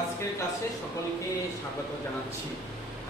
আজকের ক্লাসে সকলকে স্বাগত জানাচ্ছি।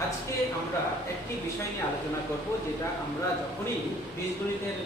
আজকে আমরা একটি বিষয় নিয়ে আলোচনা করব, যেটা আমরা যখনই বীজগণিতের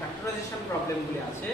ফ্যাক্টরাইজেশন প্রবলেমগুলি আছে,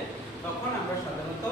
তখন আমরা সাধারণত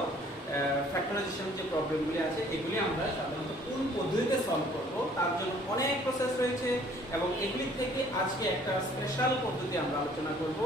ফ্যাক্টরাইজেশন যে প্রবলেমগুলি আছে এগুলি আমরা সাধারণত কোন পদ্ধতিতে সলভ করব, তার জন্য অনেক প্রসেস রয়েছে এবং এগুলি থেকে আজকে একটা স্পেশাল পদ্ধতি আমরা আলোচনা করব,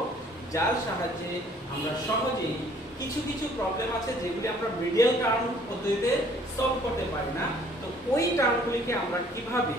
যার সাহায্যে আমরা সহজেই কিছু প্রবলেম আছে যেগুলি আমরা মিডিয়াল টার্ম পদ্ধতিতে সলভ করতে পারি না। তো ওই টার্মগুলিকে আমরা কিভাবে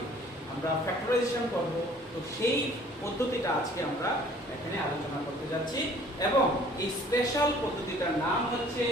ফ্যাক্টরাইজেশন করব, তো সেই পদ্ধতিটা আজকে আমরা এখানে আলোচনা করতে যাচ্ছি এবং এই স্পেশাল পদ্ধতিটার নাম হচ্ছে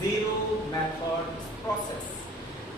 জিরো মেথড প্রসেস।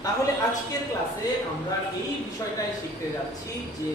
তাহলে আজকের ক্লাসে আমরা এই বিষয়টাই শিখতে যাচ্ছি যে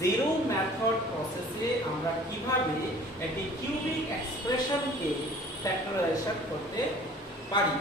জিরো মেথড প্রসেসে আমরা কিভাবে একটি কিউবিক এক্সপ্রেশনকে ফ্যাক্টরাইজেশন করতে পারি।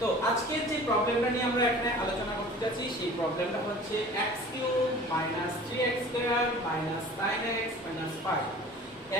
তো আজকের যে প্রবলেমটা নিয়ে আমরা এখানে আলোচনা করতে যাচ্ছি সেই প্রবলেমটা হচ্ছে x³ - 3x² - 9x - 5।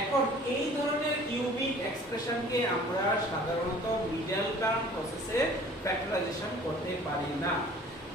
এখন এই ধরনের কিউবিক এক্সপ্রেশনকে আমরা সাধারণত মিডল টার্ম প্রসেসে ফ্যাক্টরাইজেশন করতে পারি না।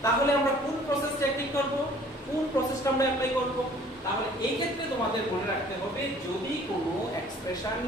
তাহলে আমরা কোন প্রসেসটা অ্যাপ্লাই করব, কোন প্রসেসটা আমরা অ্যাপ্লাই করব? তাহলে এই ক্ষেত্রে তোমাদের মনে রাখতে হবে, যদি কোনো এক্সপ্রেশন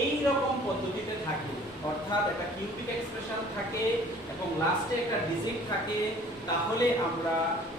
এই রকম পদ্ধতিতে থাকে, অর্থাৎ একটা কিউবিক এক্সপ্রেশন থাকে এবং লাস্টে একটা ডিজিট থাকে, তাহলে আমরা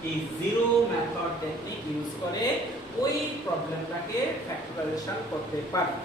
এই জিরো মেথড টেকনিক ইউজ করে ওই প্রবলেমটাকে ফ্যাক্টরাইজেশন করতে পারি।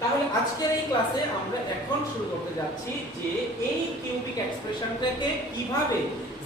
তাহলে আজকের এই ক্লাসে আমরা এখন শুরু করতে যাচ্ছি যে এই কিউবিক এক্সপ্রেশনটাকে কিভাবে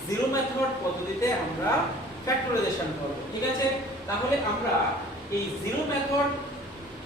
জিরো মেথড পদ্ধতিতে আমরা ফ্যাক্টরাইজেশন করব। ঠিক আছে, তাহলে আমরা এই জিরো মেথড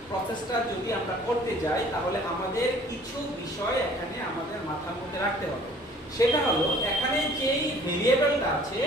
প্রসেসটা যদি আমরা করতে যাই, তাহলে আমাদের কিছু বিষয় এখানে আমাদের মাথার মধ্যে রাখতে হবে। সেটা হলো, এখানে যেই ভেরিয়েবলটা আছে,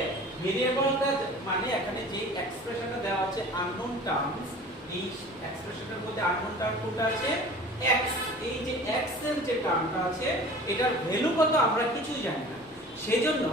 ভেরিয়েবলটা মানে এখানে যে এক্সপ্রেশনটা দেওয়া আছে আননোন টার্মস, এই এক্সপ্রেশনের মধ্যে আননোন টার্ম কোনটা আছে? x। এই যে x এর যে টার্মটা আছে, এটার ভ্যালু কত আমরা কিছুই জানি না। সেজন্য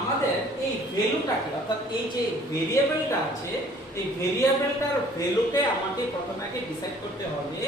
আমাদের এই ভ্যালুটাকে, অর্থাৎ এই যে ভেরিয়েবলটা আছে, এই ভেরিয়েবলটার ভ্যালুকে আমাকে প্রথমে ডিসাইড করতে হবে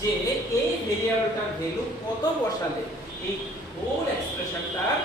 যে এই ভেরিয়েবলটার ভ্যালু কত বসালে এই হোল এক্সপ্রেশনটার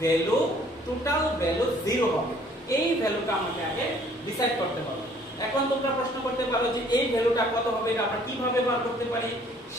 ভ্যালু, টোটাল ভ্যালু 0 হবে। এই ভ্যালুটা আমাকে আগে ডিসাইড করতে হবে। এখন তোমরা প্রশ্ন করতে পারো যে এই ভ্যালুটা কত হবে, এটা আমরা কিভাবে বার করতে পারি?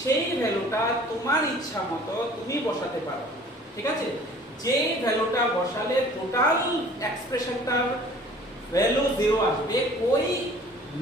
সেই ভ্যালুটা তোমার ইচ্ছা মতো তুমি বসাতে পারো। ঠিক আছে, যে ভ্যালুটা বসালে টোটাল এক্সপ্রেশনটার ভ্যালু 0 আসবে, ওই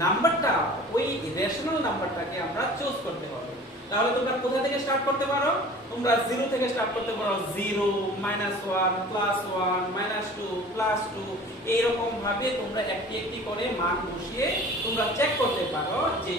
নাম্বারটা, ওই রেশনাল নাম্বারটাকে আমরা চুজ করতে হবে। তাহলে তোমরা কোথা থেকে স্টার্ট করতে পারো? তোমরা 0 থেকে স্টার্ট করতে পারো। 0 -1 +1 -2 +2, এইরকম ভাবে তোমরা একটি করে মান বসিয়ে তোমরা চেক করতে পারো যে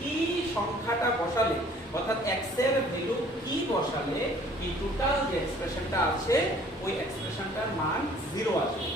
কি সংখ্যাটা বসালে, অর্থাৎ x এর ভ্যালু কি বসালে এই টোটাল যে এক্সপ্রেশনটা আছে ওই এক্সপ্রেশনটার মান 0 আসবে।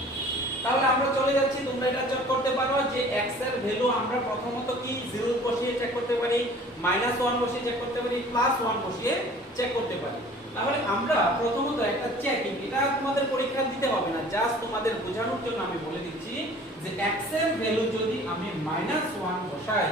তাহলে আমরা চলে যাচ্ছি, তোমরা এটা চেক করতে পারো যে x এর ভ্যালু আমরা প্রথমত কি 0 বসিয়ে চেক করতে পারি, -1 বসিয়ে চেক করতে পারি, +1 বসিয়ে চেক করতে পারি। তাহলে আমরা প্রথমত একটা চেকিং, এটা তোমাদের পরীক্ষা দিতে হবে না, জাস্ট তোমাদের বোঝানোর জন্য আমি বলে দিচ্ছি যে x এর ভ্যালু যদি আমি -1 বসাই,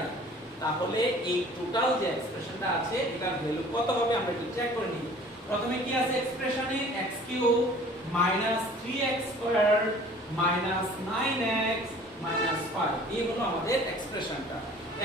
তাহলে এই টোটাল যে এক্সপ্রেশনটা আছে এটার ভ্যালু কত হবে আমরা একটু চেক করে নিই। প্রথমে কি আছে এক্সপ্রেশনে? x³ - 3x² - 9x - 5, এই হলো আমাদের এক্সপ্রেশনটা।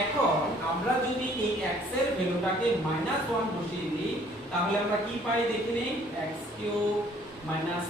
এখন আমরা যদি এই x এর ভ্যালুটাকে -1 বসিয়ে দিই, তাহলে আমরা কি পাই দেখে নেই। x³ -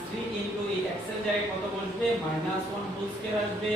3 ইনটু এই x এর জায়গায় কত বসবে? -1 হোল স্কয়ার আসবে,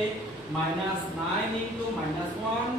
-9 ইনটু -1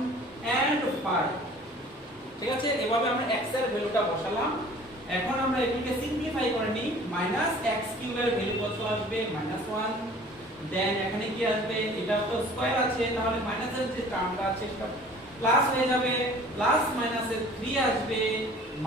and 5। ঠিক আছে, এভাবে আমরা x এর ভ্যালুটা বসালাম। এখন আমরা এটাকে সিম্পলিফাই করে নিই। -x³ এর ভ্যালু কত আসবে? -1। দেন এখানে কি আসবে? এটা তো স্কয়ার আছে, তাহলে মাইনাস এর যে টার্মটা আছে সেটা প্লাস হয়ে যাবে, প্লাস মাইনাসে 3 আসবে,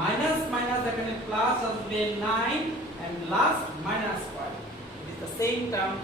মাইনাস মাইনাস এখানে প্লাস আসবে 9 and last -5। It is the same term.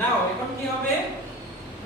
Now এখন কি হবে?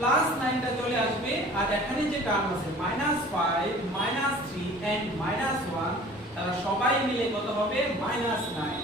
+9টা চলে আসবে, আর এখানে যে টার্ম আছে -5 -3 এন্ড -1, তারা সবাই মিলে কত হবে? -9।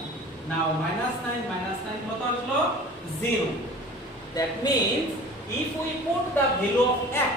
নাও -9 কত আসলো? 0। That means if we put the value of x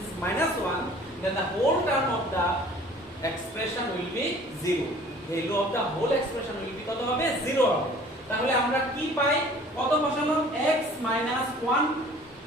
is -1, then the whole term of the expression will be 0. Value of the whole expression will be কত হবে? 0 হবে। তাহলে আমরা কি পাই? কত বসালাম? 1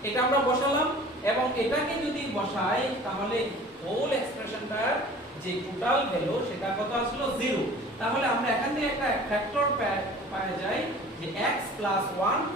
এটা আমরা বসালাম এবং এটাকে যদি বসাই তাহলে হোল এক্সপ্রেশনটার যে টোটাল ভ্যালু সেটা কত আসলো 0। তাহলে আমরা এখান থেকে একটা ফ্যাক্টর পাওয়া যায় যে x + 1 =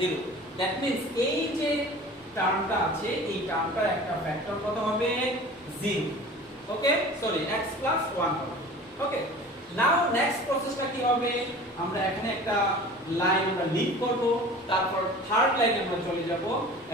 0। দ্যাট মিন্স এই যে টার্মটা আছে এই টার্মটার একটা ফ্যাক্টর কত হবে 0। ওকে সরি x + 1 হবে। ওকে নাও নেক্সট প্রসেসটা কি হবে, আমরা এখানে একটা লাইন আমরা লিভ করব, তারপর থার্ড লাইনে আমরা চলে যাব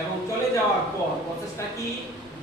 এবং চলে যাওয়ার পর প্রসেসটা কি,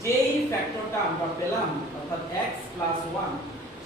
যেই ফ্যাক্টরটা আমরা পেলাম অর্থাৎ x + 1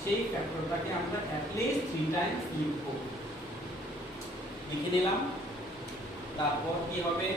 সেই ফ্যাক্টরটাকে আমরা at least 3 টাইমস লিখব। লিখে নিলাম। তারপর কি হবে,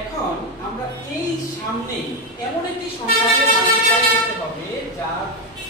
এখন আমরা এই সামনে এমন একটি সংখ্যাকে মাল্টিপ্লাই করতে হবে যার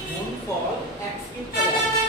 গুণফল x³ চলে আসে।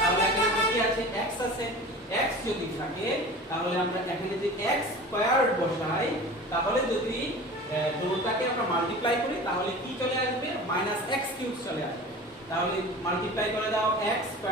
তাহলে এখানে আমার কি আছে, x আছে। x যদি থাকে তাহলে আমরা এখানে যদি x² বসাই তাহলে যদি দুটোটাকে আমরা মাল্টিপ্লাই করি তাহলে কি চলে আসবে, -x³ চলে আসবে। তাহলে মাল্টিপ্লাই করে দাও x²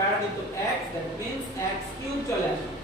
* x, that means x³ চলে আসবে।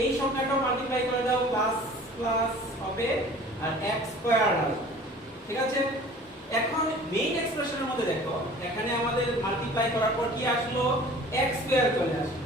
এই সংখ্যাটাও মাল্টিপ্লাই করে দাও, প্লাস প্লাস হবে আর x² আসবে। ঠিক আছে, এখন মেইন এক্সপ্রেশনের মধ্যে দেখো এখানে আমাদের মাল্টিপ্লাই করার পর কি আসলো, x² চলে আসলো।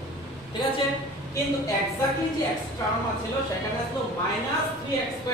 ঠিক আছে, কিন্তু এক্স্যাক্টলি যে x টার্ম ছিল সেখানে আসলো -3x²।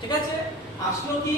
ঠিক আছে, আসলো কি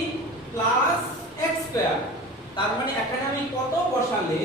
+x²। তার মানে এখানে আমি কত বসালে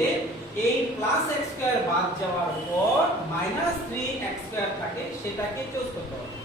এই +x² বাদ যাওয়ার পর -3x² থাকে সেটাকে চুজ করতে হবে।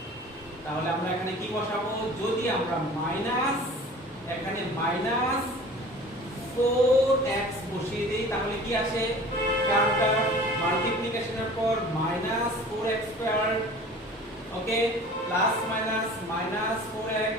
তাহলে আমরা এখানে কি বসাবো, যদি আমরা এখানে -4x বসিয়ে দেই তাহলে কি আসে, টার্মটা মাল্টিপ্লিকেশনের পর -4x², ওকে প্লাস মাইনাস -4x।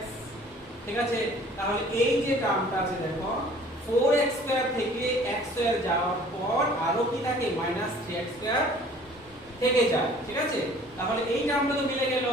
ঠিক আছে, তাহলে এই যে টার্মটা আছে দেখো 4x² থেকে x² যাওয়ার পর আরো কি থাকে, -3x² থেকে যায়। ঠিক আছে, তাহলে এই টার্মটা তো মিলে গেল।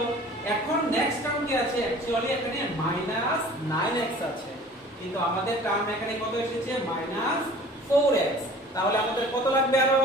এখন নেক্সট টার্ম কি আছে, অ্যাকচুয়ালি এখানে -9x আছে, কিন্তু আমাদের টার্ম এখানে কত এসেছে, -4x। তাহলে আমাদের কত লাগবে, আরো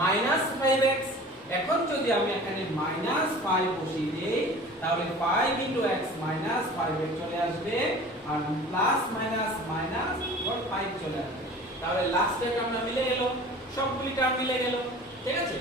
-5x। এখন যদি আমি এখানে -5 বসিয়ে দেই তাহলে 5 * x -5x চলে আসবে আর প্লাস মাইনাস মাইনাস 5 চলে আসবে। তাহলে লাস্টের টার্মটা মিলে গেল, সবগুলি টার্ম মিলে গেল। ঠিক আছে,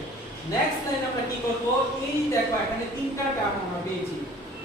নেক্সট লাইন আমরা কি করব, এই দেখো এখানে তিনটা টার্ম আমরা পেয়েছি।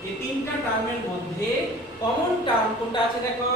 এই তিনটা টার্মের মধ্যে কমন টার্ম কোনটা আছে দেখো,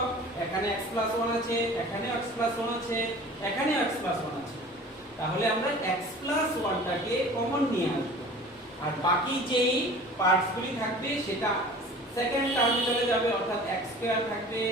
এখানে x + 1 আছে, এখানে x + 1 আছে, এখানে x + 1 আছে। তাহলে আমরা x + 1 টাকে কমন নিয়ে আসব আর বাকি যেই পার্টসগুলি থাকবে সেটা সেকেন্ড টার্মে চলে যাবে, অর্থাৎ x² থাকবে,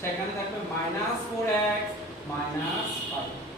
সেখানে থাকবে -4x -5।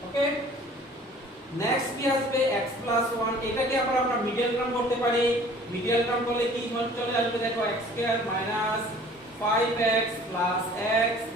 ওকে, নেক্সট কি আসবে, x + 1। এটাকে আবার আমরা মিডল টার্ম করতে পারি। মিডল টার্ম করলে কি চলে আসবে দেখো, x² - 5x + x -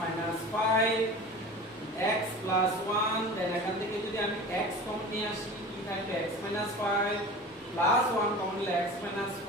5 x + 1। দেন এখান থেকে যদি আমি x কমন নিয়ে আসি কি থাকবে, x - 5 + 1 কমন নিলে x -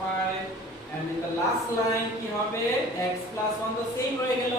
5 and in the last line কি হবে, x + 1 তো সেম রয়ে গেল।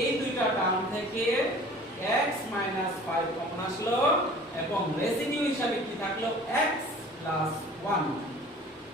এই দুইটা টার্ম থেকে x - 5 কমন আসলো এবং রেসিডিউ হিসাবে কি থাকলো, x + 1।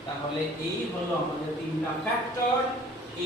তাহলে এই হলো আমাদের তিনটা ফ্যাক্টর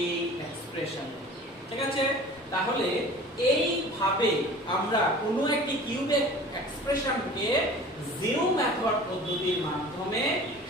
এই এক্সপ্রেশন। ঠিক আছে, তাহলে এইভাবে আমরা কোনো একটি কিউবিক এক্সপ্রেশনকে জিরো মেথড পদ্ধতির মাধ্যমে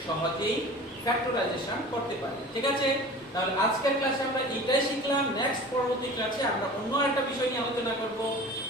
সহজেই ফ্যাক্টরাইজেশন করতে পারি। ঠিক আছে, তাহলে আজকের ক্লাসে আমরা এটাই শিখলাম। নেক্সট পরবর্তী ক্লাসে আমরা অন্য একটা বিষয় নিয়ে আলোচনা করব।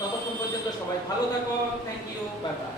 ততক্ষণ পর্যন্ত সবাই ভালো থাকো। Thank you, bye by.